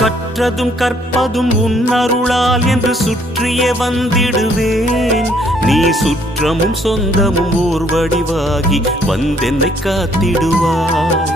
கற்றதும் கற்பதும் உன்னருளால் என்று சுற்றியே வந்திடுவேன். நீ சுற்றமும் சொந்தமும் ஓர் வடிவாகி வந்தென்னை காத்திடுவாய்.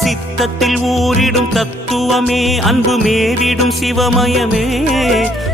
சித்தத்தில் ஊரிடும் தத்துவமே, அன்பு மேவிடும் சிவமயமே,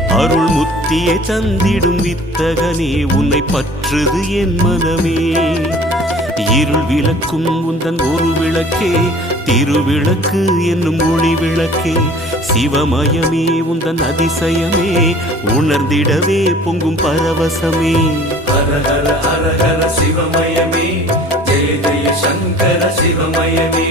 அருள் முத்தியை தந்திடும் வித்தகனே, உன்னை பற்றுது என் மனமே. இருள் விளக்கும் உந்தன் ஒரு விளக்கே, திருவிளக்கு என்னும் ஒளி விளக்கே, சிவமயமே உந்தன் அதிசயமே, உணர்ந்திடவே பொங்கும் பரவசமே. ஹர ஹர ஹர ஹர சிவமயமே, ஜெய ஜெய சங்கர சிவமயமே.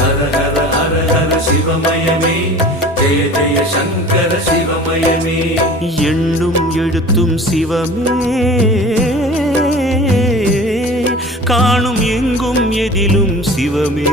ஹர ஹர ஹர ஹர சிவமயமே, ஜெய ஜெய சங்கர சிவமயமே. எண்ணும் எழுத்தும் சிவமே, காணும் எங்கும் எதிலும் சிவமே.